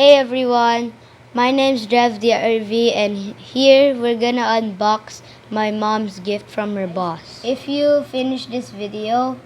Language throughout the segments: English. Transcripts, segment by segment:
Hey everyone, my name's Jeff DRV and here we're gonna unbox my mom's gift from her boss. If you finish this video,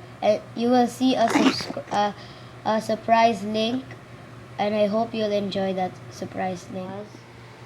you will see a surprise link and I hope you'll enjoy that surprise link.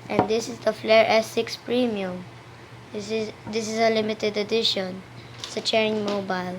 And this is the Flare S6 Premium. This is a limited edition. It's a Cherry Mobile.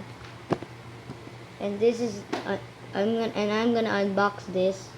And this is I'm gonna unbox this.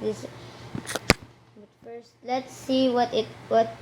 But first, let's see what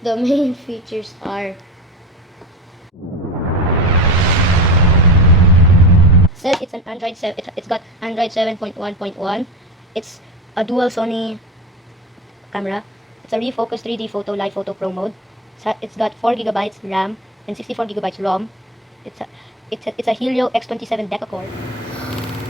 the main features are. So it's an Android 7. It's got Android 7.1.1. It's a dual Sony camera. It's a refocus 3D photo live photo pro mode. It's got 4 GB RAM and 64 GB ROM. It's a Helio X27 decacore.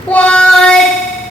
What?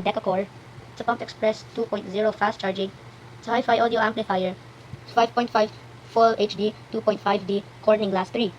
Decacore. It's a Pump Express 2.0 fast charging. It's a hi-fi audio amplifier. It's 5.5 Full HD 2.5D Corning Glass 3.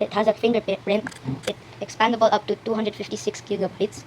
It has a fingerprint. It's expandable up to 256 gigabytes.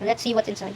Let's see what's inside.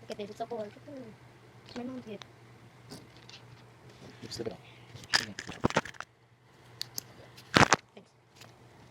Look at this, it's so cool. It's my mom's gift. Slip it off.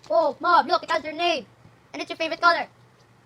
Oh, Mom, look, it has your name. And it's your favorite color.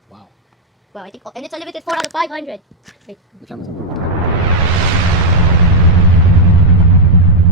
Wow. Well, I think, and it's a limited 4 out of 500. Wait. The camera's on.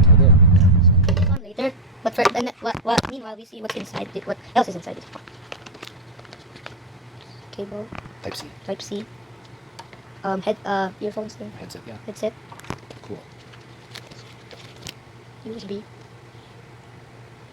Oh, there. It's on later. But first, meanwhile, we see what's inside. What else is inside this box? Cable. Type C. Earphones thing. Headset, yeah. Headset. Cool. USB.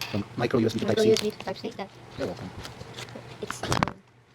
From micro USB to Type Micro C. USB to Type C. That. You're welcome. It's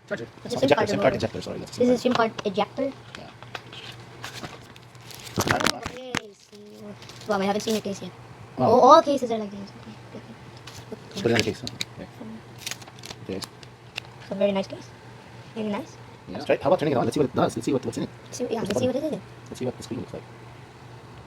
Charger. It's a SIM SIM card SIM remover. card ejector, sorry. That's this is SIM card ejector. Yeah. Wow, I haven't seen your case yet. Wow. Oh, all cases are like this. Just put it in the case. Okay. Okay. It's a very nice case. Very nice. Yeah. Let's try it. How about turning it on? Let's see what it does. Let's see what's in it. Let's see what it is. Let's see what the screen looks like.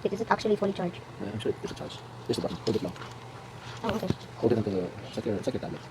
Wait, is it actually fully charged? I'm sure it's a charge. There's the button. Hold it now. Oh, okay. Hold it until it's like your tablet.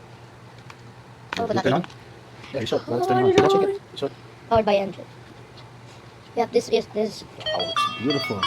Oh, but you turn on? Yeah, you short. Well, it's turning on. Can I check it? You short? Powered by Android. Yep, this is this Oh, it's beautiful.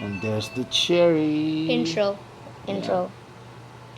And there's the cherry. intro.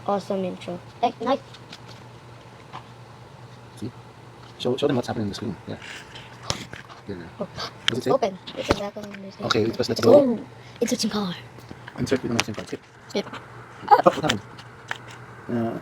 Awesome intro. Hey, nice. See? Show them what's happening on the screen. Yeah. There. Oh, Does it it's say? open. It's the back of this thing. Okay, let's go. Oh, it's a SIM card. Insert with the SIM card. Skip. Skip. Oh, what happened?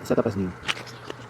Set up as new.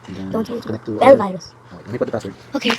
And then Don't use connect to Bell virus. Oh, let me put the password. Okay.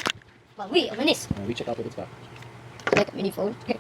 Well, we open this. We check out what it's got. Like a mini phone. Okay,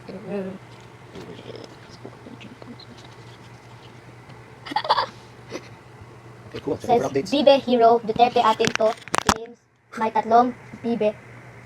cool. Check Says, for updates. Bibe Hero, Duterte atin to, James, may tatlong Bibe,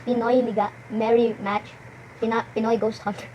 Pinoy Liga, Merry Match, Pinoy Ghost Hunter,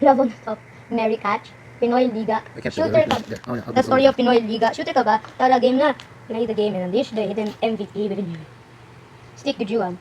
Love on Top, Merry Catch, Pinoy Liga, I can't Shooter ka. there. Oh, yeah, The story of Pinoy Liga, shooter ka ba? Tara game na. Play the game and unleash the hidden MVP within you. Stick to Juan.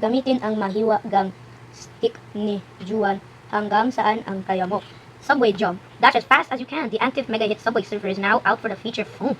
Gamitin ang mahiwagang stick ni Juan hanggang saan ang kaya mo. Subway Jump. Dash as fast as you can. The active mega hit Subway Surfer is now out for the feature phone.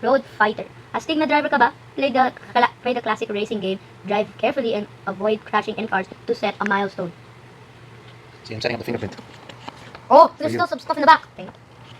Road Fighter. Astig na driver ka ba? Play the classic racing game. Drive carefully and avoid crashing in cars to set a milestone. See, I'm setting up the fingerprint. Oh, there's still some stuff in the back. Okay.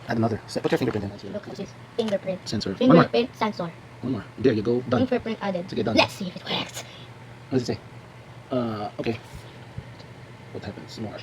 Add another. Put your fingerprint in. Look at this. Fingerprint. Sensor. One more. Fingerprint sensor. One more. There you go. Done. Fingerprint added. Okay, done. Let's see if it works. What does it say? Okay. What happens? More.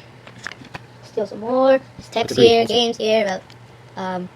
Still some more. Steps Okay, here, awesome. games here. Well,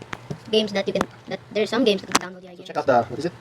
games that you can. There's some games that you can download. Yeah, Check out the. What is it?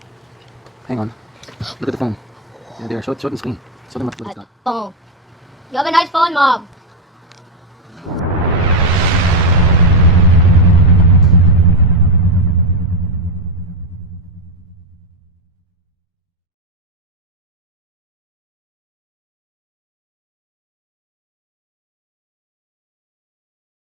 Hang on. Look at the phone. Yeah, there. Show it in the screen. Show them what it's got. Phone. You have a nice phone, Mom.